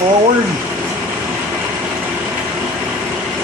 forward.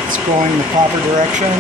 It's going the proper direction.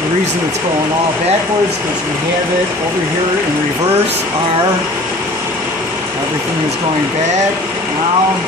The reason it's going all backwards because we have it over here in reverse. Everything is going back. Now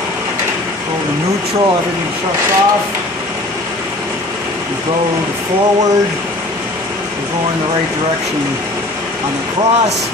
go to neutral, everything shuts off. We go forward. We go in the right direction on the cross.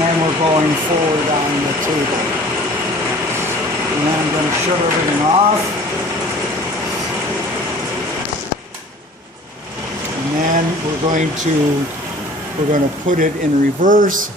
And we're going forward on the table. And then I'm going to shut everything off. And then we're going to put it in reverse.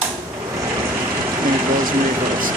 And it goes in reverse.